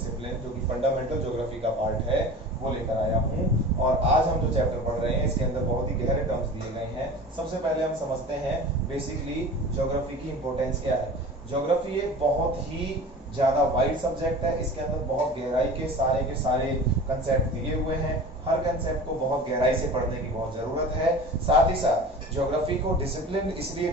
Discipline जो कि fundamental geography का पार्ट है वो लेकर आया हूँ। और आज हम जो चैप्टर पढ़ रहे हैं इसके अंदर बहुत ही गहरे टर्म्स दिए गए हैं। सबसे पहले हम समझते हैं बेसिकली ज्योग्राफी की इंपॉर्टेंस क्या है। ज्योग्राफी एक बहुत ही ज्यादा वाइड सब्जेक्ट है। इसके अंदर बहुत गहराई के सारे कंसेप्ट दिए हुए हैं। हर कंसेप्ट को बहुत गहराई से पढ़ने की बहुत जरूरत है। साथ ही साथ ज्योग्राफी को डिसिप्लिन इसलिए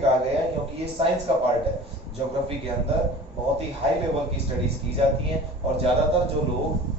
कहा गया है क्योंकि ये साइंस का पार्ट है। ज्योग्राफी के अंदर बहुत ही हाई लेवल की स्टडीज की जाती हैं और ज्यादातर जो लोग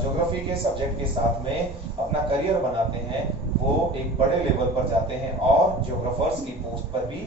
ज्योग्राफी के सब्जेक्ट के साथ में अपना करियर बनाते हैं वो एक बड़े लेवल पर जाते हैं और ज्योग्राफर्स की पोस्ट पर भी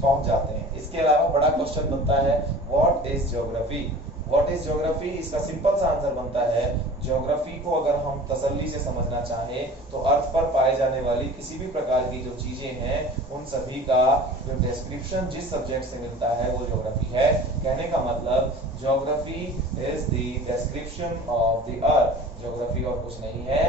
पहुंच जाते हैं। इसके अलावा बड़ा क्वेश्चन बनता है what is geography. What is geography, इसका सिंपल सा आंसर बनता है ज्योग्राफी को अगर हम तसल्ली से समझना चाहें तो अर्थ पर पाए जाने वाली किसी भी प्रकार की जो चीजें हैं उन सभी का जो डिस्क्रिप्शन जिस सब्जेक्ट से मिलता है वो ज्योग्राफी है। कहने का मतलब geography is the description of the earth. Geography और कुछ नहीं है,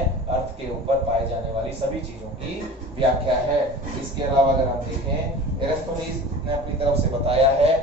अर्थ के ऊपर पाए जाने वाली सभी चीजों की व्याख्या है। इसके अलावा अगर हम देखें एरिस्टोटेलिस ने अपनी तरफ से बताया है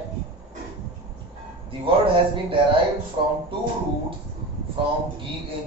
The word has been derived from two roots from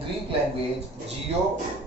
Greek language, geo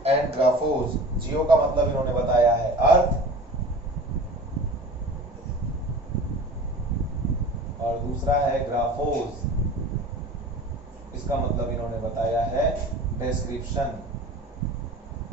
and graphos. Geo का मतलब इन्होंने बताया है अर्थ और दूसरा है ग्राफोस, इसका मतलब इन्होंने बताया है डिस्क्रिप्शन।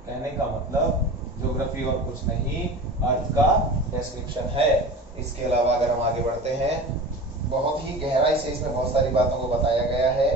कहने का मतलब ज्योग्राफी और कुछ नहीं, अर्थ का डिस्क्रिप्शन है। इसके अलावा अगर हम आगे बढ़ते हैं बहुत ही गहराई से इसमें बहुत सारी बातों को बताया गया है।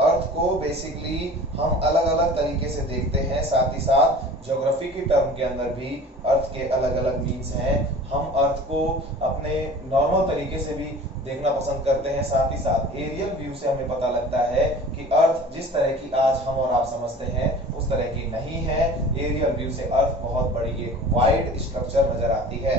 अर्थ को बेसिकली हम अलग अलग तरीके से देखते हैं। साथ ही साथ ज्योग्राफी की टर्म के अंदर भी अर्थ के अलग अलग मीन्स हैं। हम अर्थ को अपने नॉर्मल तरीके से भी देखना पसंद करते हैं। साथ ही साथ एरियल व्यू से हमें पता लगता है कि अर्थ जिस तरह की आज हम और आप समझते हैं उस तरह की नहीं है। एरियल व्यू से अर्थ बहुत बड़ी एक वाइड स्ट्रक्चर नजर आती है।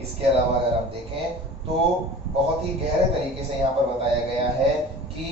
इसके अलावा अगर हम देखें तो बहुत ही गहरे तरीके से यहाँ पर बताया गया है कि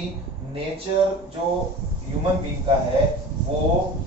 नेचर जो ह्यूमन बीइंग का है वो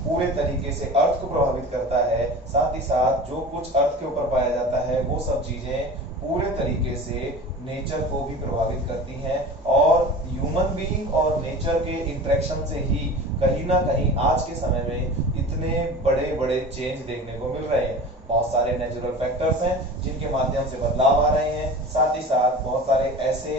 पूरे तरीके से अर्थ को प्रभावित करता है। साथ ही साथ जो कुछ अर्थ के ऊपर पाया जाता है वो सब चीजें पूरे तरीके से नेचर को भी प्रभावित करती हैं और ह्यूमन बीइंग और नेचर के इंटरेक्शन से ही कहीं ना कहीं आज के समय में इतने बड़े बड़े चेंज देखने को मिल रहे हैं। बहुत सारे नेचुरल फैक्टर्स हैं जिनके माध्यम से बदलाव आ रहे हैं। साथ ही साथ बहुत सारे ऐसे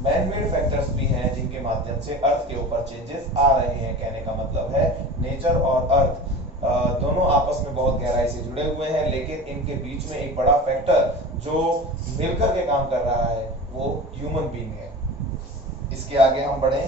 मैन मेड फैक्टर्स भी हैं जिनके माध्यम से अर्थ के ऊपर चेंजेस आ रहे हैं। कहने का मतलब है नेचर और अर्थ दोनों आपस में बहुत गहराई से जुड़े हुए हैं, लेकिन इनके बीच में एक बड़ा फैक्टर जो मिलकर के काम कर रहा है वो ह्यूमन बीइंग है। इसके आगे हम बढ़े,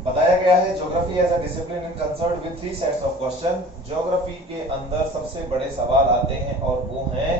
बताया गया है geography as a discipline in concern with three sets of question. Geography के अंदर सबसे बड़े सवाल आते हैं और वो हैं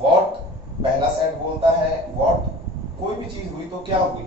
व्हाट, पहला सेट बोलता है व्हाट, कोई भी चीज हुई तो क्या हुई।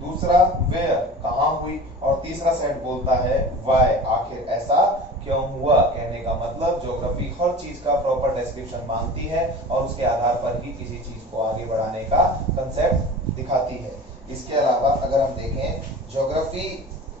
दूसरा वेयर, कहां हुई। और तीसरा सेट बोलता है व्हाई, आखिर ऐसा क्यों हुआ। कहने का मतलब ज्योग्राफी हर चीज का प्रॉपर डिस्क्रिप्शन मांगती है और उसके आधार पर ही किसी चीज को आगे बढ़ाने का कंसेप्ट दिखाती है। इसके अलावा अगर हम देखें geography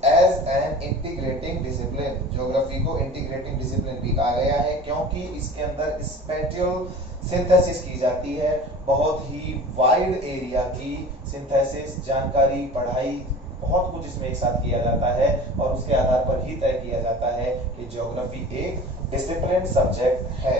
as an integrating discipline, geography को इंटीग्रेटिंग डिसिप्लिन भी कहा गया है क्योंकि इसके अंदर स्पेटियल सिंथेसिस की जाती है। बहुत ही वाइड एरिया की सिंथेसिस, जानकारी, पढ़ाई, बहुत कुछ इसमें एक साथ किया जाता है और उसके आधार पर ही तय किया जाता है कि ज्योग्राफी एक डिसिप्लिन सब्जेक्ट है।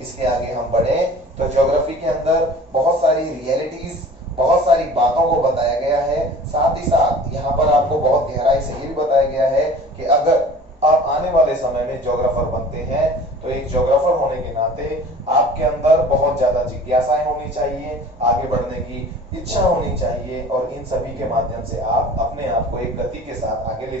इसके आगे हम बढ़े तो ज्योग्राफी के अंदर बहुत सारी रियलिटीज, बहुत सारी बातों को बताया गया है। साथ ही साथ यहाँ पर आपको बहुत गहराई से ये भी बताया गया है कि अगर आप आने वाले समय में ज्योग्राफर बनते हैं तो एक ज्योग्राफर होने के नाते आपके अंदर बहुत ज्यादा जिज्ञासाएं होनी चाहिए, आगे बढ़ने की इच्छा होनी चाहिए और इन सभी के माध्यम से आप अपने आप को एक गति के साथ आगे ले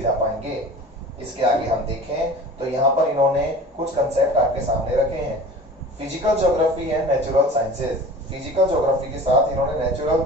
जा पाएंगे। इसके आगे हम देखें तो यहाँ पर इन्होंने कुछ कंसेप्ट आपके सामने रखे हैं, physical geography and natural sciences. Physical geography के साथ इन्होंने नेचुरल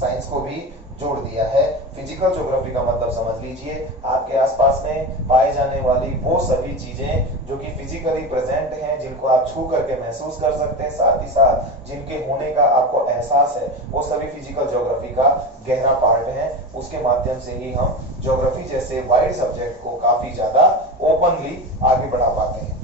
साइंस को भी जोड़ दिया है। फिजिकल ज्योग्राफी का मतलब समझ लीजिए आपके आसपास में पाए जाने वाली वो सभी चीजें जो कि फिजिकली प्रेजेंट हैं, जिनको आप छू करके महसूस कर सकते हैं, साथ ही साथ जिनके होने का आपको एहसास है, वो सभी फिजिकल ज्योग्राफी का गहरा पार्ट है। उसके माध्यम से ही हम ज्योग्राफी जैसे वाइड सब्जेक्ट को काफी ज्यादा ओपनली आगे बढ़ा पाते हैं।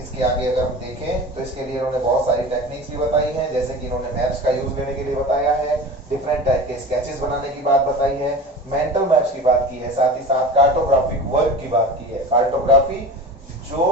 इसके आगे अगर हम देखें तो इसके लिए इन्होंने बहुत सारी टेक्निक्स भी बताई हैं, जैसे कि इन्होंने मैप्स का यूज लेने के लिए बताया है, डिफरेंट टाइप के स्केचेस बनाने की बात बताई है, मेंटल मैप्स की बात की है, साथ ही साथ कार्टोग्राफिक वर्क की बात की है। कार्टोग्राफी जो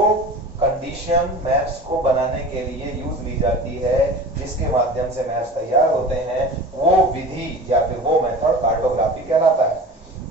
कंडीशन मैप्स को बनाने के लिए यूज ली जाती है, जिसके माध्यम से मैप्स तैयार होते हैं, वो विधि या फिर वो मेथड कार्टोग्राफी कहलाता है।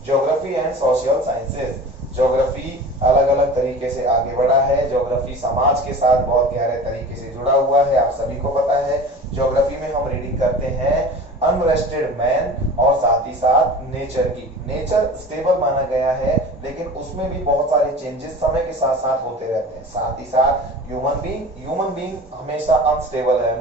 Geography and social sciences, geography अलग अलग तरीके से आगे बढ़ा है। ज्योग्राफी समाज के साथ बहुत गहरे तरीके से जुड़ा हुआ है, आप सभी को पता है। ज्योग्राफी में हम रीडिंग करते हैं अनरेस्टेड मैन और साथ ही साथ नेचर की। नेचर स्टेबल माना गया है, लेकिन उसमें भी बहुत सारे चेंजेस समय के साथ साथ होते रहते हैं। साथ ही साथ ह्यूमन बीइंग हमेशा अनस्टेबल है,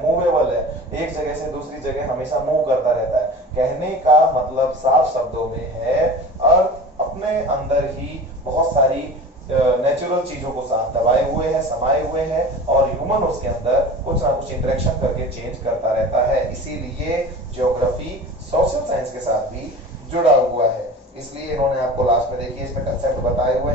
मूवेबल है, एक जगह से दूसरी जगह हमेशा मूव करता रहता है। कहने का मतलब साफ शब्दों में है, और अपने अंदर ही बहुत सारी नेचुरल चीजों को साथ दबाए हुए हैं, समाये हुए हैं, और ह्यूमन उसके अंदर कुछ ना कुछ इंटरेक्शन करके चेंज करता रहता है। इसीलिए ज्योग्राफी सोशल साइंस के साथ भी जुड़ा हुआ है। इसलिए इन्होंने आपको लास्ट में देखिए इसमें कंसेप्ट बताए हुए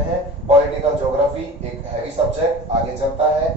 हैं। पॉलिटिकल ज्योग्राफी एक हैवी सब्जेक्ट आगे चलता है।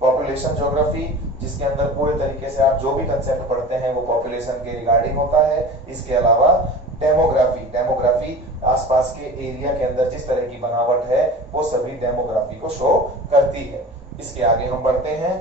पॉपुलेशन ज्योग्राफी, जिसके अंदर पूरे तरीके से आप जो भी कंसेप्ट पढ़ते हैं वो पॉपुलेशन के रिगार्डिंग होता है। इसके अलावा डेमोग्राफी आसपास के एरिया के अंदर जिस तरह की बनावट है वो सभी डेमोग्राफी को शो करती है। इसके आगे हम बढ़ते हैं।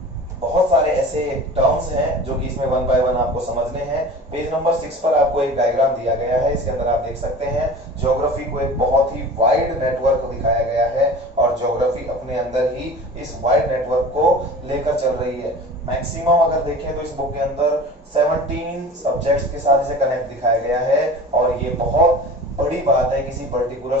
बहुत सारे ऐसे टर्म्स हैं जो कि इसमें वन बाय वन आपको समझने हैं। पेज नंबर 6 पर आपको एक डायग्राम दिया गया है, इसके अंदर आप देख सकते हैं ज्योग्राफी को एक बहुत ही वाइड नेटवर्क दिखाया गया है, और ज्योग्राफी अपने अंदर ही इस वाइड नेटवर्क को लेकर चल रही है। मैक्सिमम अगर देखें तो इस बुक के अंदर 17 सब्जेक्ट्स के साथ इसे कनेक्ट दिखाया गया है, और ये बहुत बड़ी बात है किसी पर्टिकुलर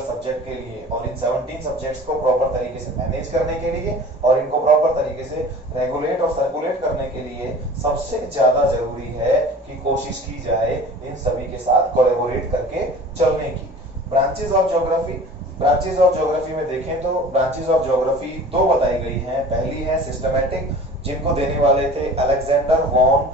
सब्जेक्ट के लिए। और इन 17 सब्जेक्ट्स को प्रॉपर तरीके से मैनेज करने के लिए और इनको प्रॉपर तरीके से रेगुलेट और सर्कुलेट करने के लिए सबसे ज्यादा जरूरी है कि कोशिश की जाए इन सभी के साथ कोलैबोरेट करके चलने की। ब्रांचेस ऑफ ज्योग्राफी में देखें तो ब्रांचेस ऑफ ज्योग्राफी दो बताई गई हैं। पहली है सिस्टमैटिक, जिनको देने वाले थे अलेक्जेंडर वॉन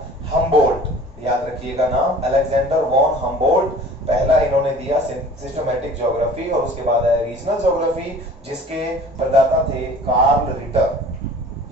हम्बोल्ट। याद रखिएगा नाम, अलेक्जेंडर वॉन हम्बोल्ट। पहला इन्होंने दिया सिस्टमैटिक ज्योग्राफी, और उसके बाद है रीजनल ज्योग्राफी, जिसके प्रदाता थे कार्ल रिटर।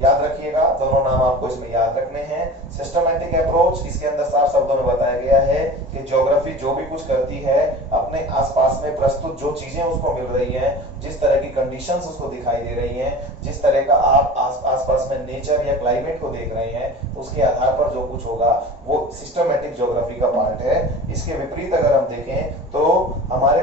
याद रखिएगा, दोनों नाम आपको इसमें याद रखने हैं। सिस्टमैटिक अप्रोच, इसके अंदर साफ शब्दों में बताया गया है कि ज्योग्राफी जो भी कुछ करती है, अपने आसपास में प्रस्तुत जो चीजें उसको मिल रही हैं, जिस तरह की कंडीशंस उसको दिखाई दे रही हैं, जिस तरह का आप आसपास में नेचर या क्लाइमेट को देख रहे हैं, उसके आधार पर जो कुछ होगा वो सिस्टमैटिक ज्योग्राफी का पार्ट है। इसके विपरीत अगर हम देखें तो हमारे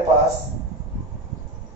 पास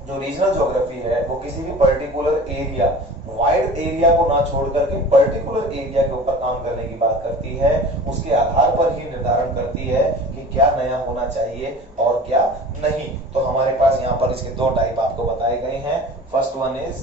जो रीजनल ज्योग्राफी है वो किसी भी पर्टिकुलर एरिया, वाइड एरिया को ना छोड़ करके पर्टिकुलर एरिया के ऊपर काम करने की बात करती है। उसके आधार पर ही निर्धारण करती है कि क्या नया होना चाहिए और क्या नहीं। तो हमारे पास यहाँ पर इसके दो टाइप आपको बताए गए हैं। फर्स्ट वन इज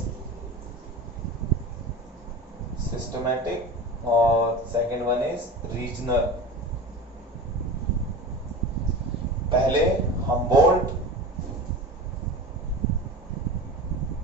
सिस्टमैटिक और सेकेंड वन इज रीजनल। पहले हम्बोल्ट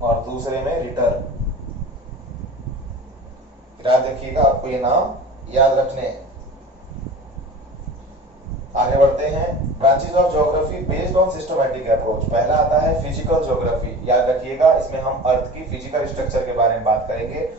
और दूसरे में रिटर। याद रखिएगा, आपको ये नाम याद रखने हैं। आगे बढ़ते हैं। Branches of geography based on systematic approach. पहला आता है फिजिकल ज्योग्राफी। याद रखिएगा, इसमें हम अर्थ की फिजिकल स्ट्रक्चर के बारे में बात करेंगे।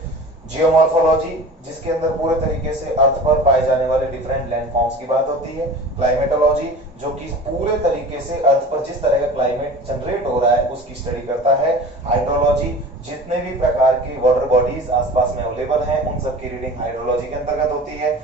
जियोमॉर्फोलॉजी, जिसके अंदर पूरे तरीके से अर्थ पर पाए जाने वाले डिफरेंट लैंडफॉर्म्स की बात होती है। क्लाइमेटोलॉजी, जो कि पूरे तरीके से अर्थ पर जिस तरह का क्लाइमेट जनरेट हो रहा है उसकी स्टडी करता है। हाइड्रोलॉजी, जितने भी प्रकार की वाटर बॉडीज आसपास में अवेलेबल हैं उन सब की रीडिंग हाइड्रोलॉजी के अंतर्गत होती है।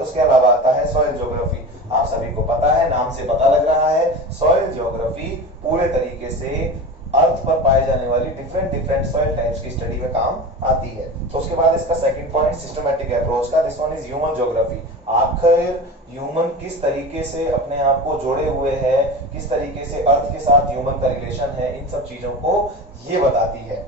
उसके अलावा आता है सॉइल ज्योग्राफी। आप सभी को पता है, नाम से पता लग रहा है, सॉइल ज्योग्राफी पूरे तरीके से अर्थ पर पाए जाने वाली डिफरेंट सॉइल टाइप्स की स्टडी में काम आती है। तो उसके बाद इसका सेकंड पॉइंट सिस्टमैटिक अप्रोच का, this one is human geography. आखिर ह्यूमन किस तरीके से अपने आप को जोड़े हुए है, किस तरीके से अर्थ के साथ ह्यूमन का रिलेशन है, इन सब चीजों को ये बताती है।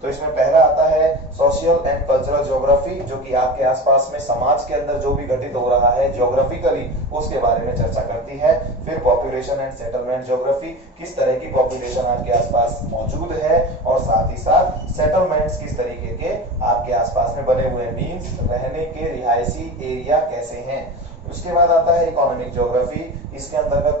तो इसमें पहला आता है सोशल एंड कल्चरल ज्योग्राफी, जो कि आपके आसपास में समाज के अंदर जो भी घटित हो रहा है ज्योग्राफिकली उसके बारे में चर्चा करती है। फिर पॉपुलेशन एंड सेटलमेंट ज्योग्राफी, किस तरह की पॉपुलेशन आपके आसपास मौजूद है, और साथ ही साथ सेटलमेंट्स किस तरीके के आपके आसपास में बने हुए, मींस रहने के रिहायशी एरिया कैसे हैं। उसके बाद आता है इकोनॉमिक ज्योग्राफी। इसके अंतर्गत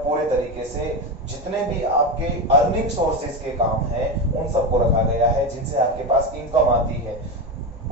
पूरे तरीके से जितने भी आपके अर्निंग सोर्सेज के काम हैं उन सबको रखा गया है, जिनसे आपके पास इनकम आती है।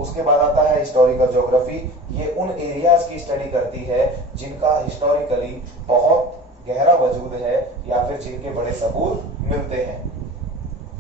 उसके बाद आता है हिस्टोरिकल ज्योग्राफी। ये उन एरियाज की स्टडी करती है जिनका हिस्टोरिकली बहुत गहरा वजूद है या फिर जिनके बड़े सबूत मिलते हैं।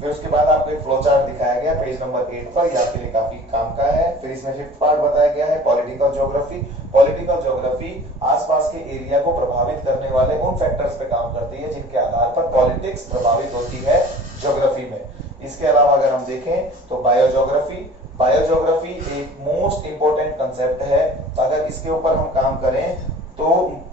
फिर उसके बाद आपको एक फ्लो चार्ट दिखाया गया पेज नंबर 8 पर, ये आपके लिए काफी काम का है। फिर इसमें फिफ्थ पार्ट बताया गया है पॉलिटिकल ज्योग्राफी। पॉलिटिकल ज्योग्राफी आसपास के एरिया को प्रभावित करने वाले उन फैक्टर्स पे काम करती है जिनके आधार पर पॉलिटिक्स प्रभावित होती है ज्योग्राफी में। इसके अलावा अगर हम देखें तो बायोज्योग्राफी, बायोज्योग्राफी एक मोस्ट इंपोर्टेंट कंसेप्ट है। अगर इसके ऊपर हम काम करें तो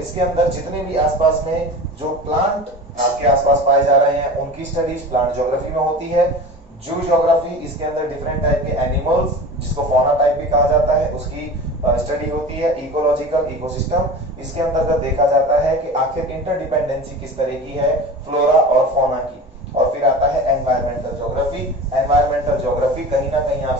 इसके अंदर जितने भी आसपास में जो प्लांट आपके आसपास पाए जा रहे हैं उनकी स्टडीज प्लांट ज्योग्राफी में होती है। जू ज्योग्राफी, इसके अंदर डिफरेंट टाइप के एनिमल्स जिसको फौना टाइप भी कहा जाता है उसकी स्टडी होती है। इकोलॉजिकल, इकोसिस्टम, इसके अंतर्गत देखा जाता है कि आखिर इंटरडिपेंडेंसी किस तरह की है फ्लोरा और फौना की। और फिर आता है एनवायरमेंटल ज्योग्राफी। एनवायरमेंटल ज्योग्राफी कहीं ना कहीं आप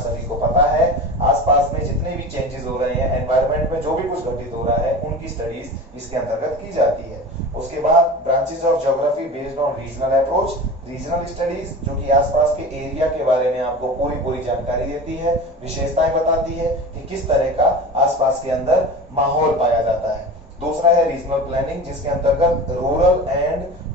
सभी को पता है आसपास में जितने भी चेंजेस हो रहे हैं एनवायरमेंट में, जो भी कुछ घटित हो रहा है उनकी स्टडीज इसके अंतर्गत की जाती है। उसके बाद branches of geography based on regional approach, regional studies जो कि आसपास के एरिया के बारे में आपको पूरी जानकारी देती है, विशेषताएं बताती है कि किस तरह का आसपास के अंदर माहौल पाया जाता है। दूसरा है रीजनल प्लानिंग जिसके अंतर्गत रूरल एंड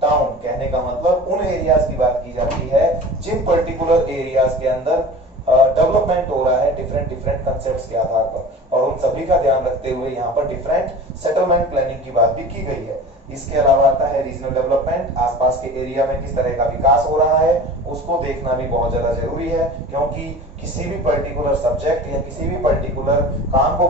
टाउन, कहने का मतलब उन एरियाज की बात की जाती है जिन पर्टिकुलर एरियाज के अंदर डेवलपमेंट हो रहा है डिफरेंट कंसेप्ट्स के आधार पर, और उन सभी का ध्यान रखते हुए यहाँ पर डिफरेंट सेटलमेंट प्लानिंग की बात भी की गई है। इसके अलावा आता है रीजनल डेवलपमेंट, आसपास के एरिया में किस तरह का विकास हो रहा है उसको देखना भी बहुत ज्यादा जरूरी है, क्योंकि किसी भी पर्टिकुलर सब्जेक्ट या किसी भी पर्टिकुलर काम को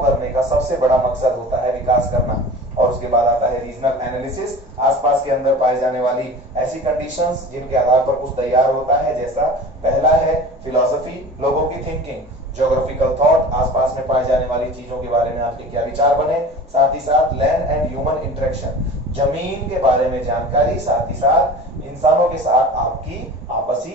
करने का सबसे बड़ा मकसद होता है विकास करना। और उसके बाद आता है रीजनल एनालिसिस, आसपास के अंदर पाई जाने वाली ऐसी कंडीशंस जिनके आधार पर कुछ तैयार होता है। जैसा पहला है फिलॉसफी, लोगों की थिंकिंग, ज्योग्राफिकल थॉट, आसपास में पाई जाने वाली चीजों के बारे में आपके क्या विचार बने, साथ ही साथ लैंड एंड ह्यूमन इंटरेक्शन, जमीन के बारे में जानकारी, साथ ही साथ इंसानों के साथ आपकी आपसी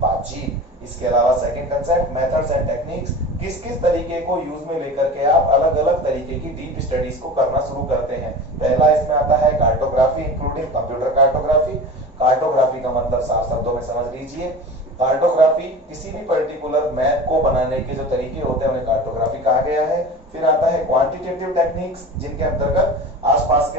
बातचीत। इसके अलावा second concept methods and techniques, किस किस तरीके को यूज में लेकर के आप अलग अलग तरीके की डीप स्टडीज को करना शुरू करते हैं। पहला इसमें आता है cartography including computer cartography. Cartography का मतलब साफ शब्दों में समझ लीजिए, कार्टोग्राफी किसी भी पर्टिकुलर मैप को बनाने के जो तरीके होते हैं उन्हें कार्टोग्राफी कहा गया है। फिर आता है क्वांटिटेटिव टेक्निक्स जिनके अंतर्गत आसपास के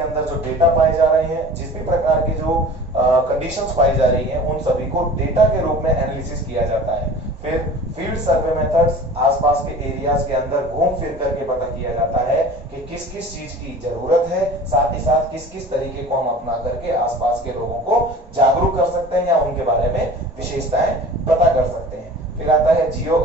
अंदर जो डेटा पाए जा रहे हैं, जिस भी प्रकार की जो कंडीशंस पाई जा रही हैं उन सभी को डेटा के रूप में एनालिसिस किया जाता है। फिर फील्ड सर्वे मेथड्स, आसपास के एरियाज के अंदर घूम फिर करके पता किया जाता है कि किस किस चीज की जरूरत है, साथ ही साथ किस किस तरीके को हम अपना करके आसपास के लोगों को जागरूक कर सकते हैं या उनके बारे में विशेषताएं पता कर सकते हैं। फिर आता है जियो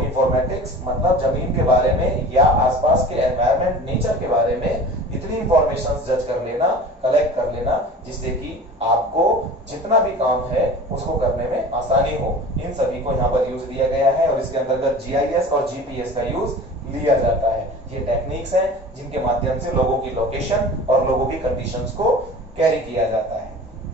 इन्फॉर्मेटिक्स, मतलब जमीन के बारे में या आसपास के एनवायरमेंट नेचर के बारे में इतनी इंफॉर्मेशन जज कर लेना, कलेक्ट कर लेना जिससे कि आपको जितना भी काम है उसको करने में आसानी हो। इन सभी को यहाँ पर यूज लिया गया है और इसके अंतर्गत जीआईएस और जीपीएस का यूज लिया जाता है। ये टेक्निक्स हैं जिनके माध्यम से लोगों की लोकेशन और लोगों की कंडीशंस को कैरी किया जाता है।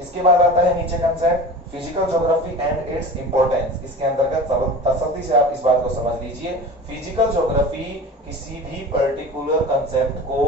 इसके बाद आता है नीचे concept physical geography and its importance. इसके अंतर्गत तसल्ली से आप इस बात को समझ लीजिए, फिजिकल ज्योग्राफी किसी भी पर्टिकुलर कंसेप्ट को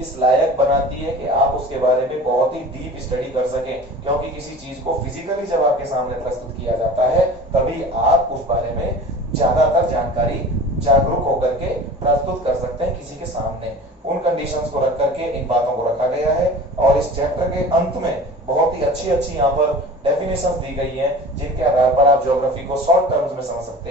इस लायक बनाती है कि आप उसके बारे में बहुत ही डीप स्टडी कर सकें, क्योंकि किसी चीज को फिजिकली जब आपके सामने प्रस्तुत किया जाता है तभी आप उस बारे में ज्यादातर जानकारी जागरूक होकर के प्रस्तुत कर सकते हैं किसी के सामने। उन कंडीशंस को रख करके इन बातों को रखा गया है और इस चैप्टर के अंत में बहुत ही अच्छी यहाँ पर डेफिनेशंस दी गई हैं जिनके आधार पर आप ज्योग्राफी को शॉर्ट टर्म्स में समझ सकते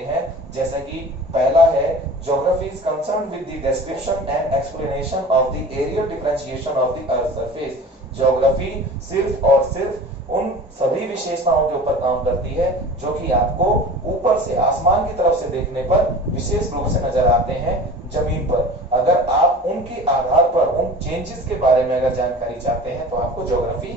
हैं। जैसे कि पहला है geography is concerned with the description and explanation of the areal differentiation of the earth surface. Geography सिर्फ और सिर्फ उन सभी विशेषताओं के ऊपर काम करती है जो कि आपको ऊपर से आसमान की तरफ से देखने पर विशेष रूप से नजर आते हैं जमीन पर। अगर आप उनके आधार पर उन चेंजेस के बारे में अगर जानकारी चाहते हैं तो आपको ज्योग्राफी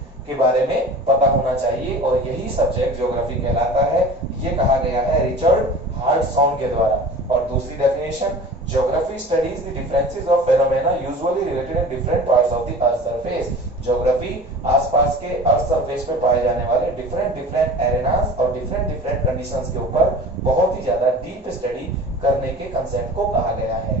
के बारे में पता होना चाहिए और यही सब्जेक्ट ज्योग्राफी कहलाता है। ये कहा गया है रिचर्ड हार्टसॉन के द्वारा। और दूसरी definition, geography studies the differences of phenomena usually related in different parts of the earth surface. Geography आसपास के अर्थ सरफेस पे पाए जाने वाले डिफरेंट एरेनास और डिफरेंट कंडीशंस के ऊपर बहुत ही ज्यादा डीप स्टडी करने के कंसेप्ट को कहा गया है।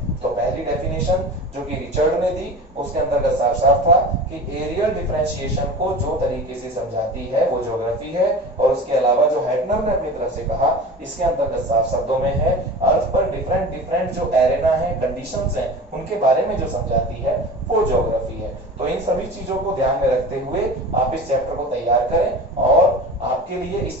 तो पहली डेफिनेशन जो कि रिचर्ड ने दी उसके अंतर्गत साफ साफ था कि एरियल डिफरेंशिएशन को जो तरीके से समझाती है वो ज्योग्राफी है, और उसके अलावा जो हैटनर ने अपनी तरफ से कहा इसके अंतर्गत साफ शब्दों में है अर्थ पर डिफरेंट डिफरेंट जो एरेना है, कंडीशंस हैं, उनके बारे में जो समझाती है वो ज्योग्राफी है। तो इन सभी चीजों को ध्यान में रखते हुए आप इस चैप्टर को तैयार करें, और आपके लिए इस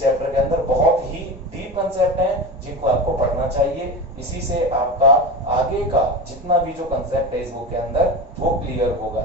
चैप्टर के अंदर बहुत ही डीप कंसेप्ट हैं जिनको आपको पढ़ना चाहिए। इसी से आपका आगे का जितना भी जो कंसेप्ट है इस बुक के अंदर वो क्लियर होगा।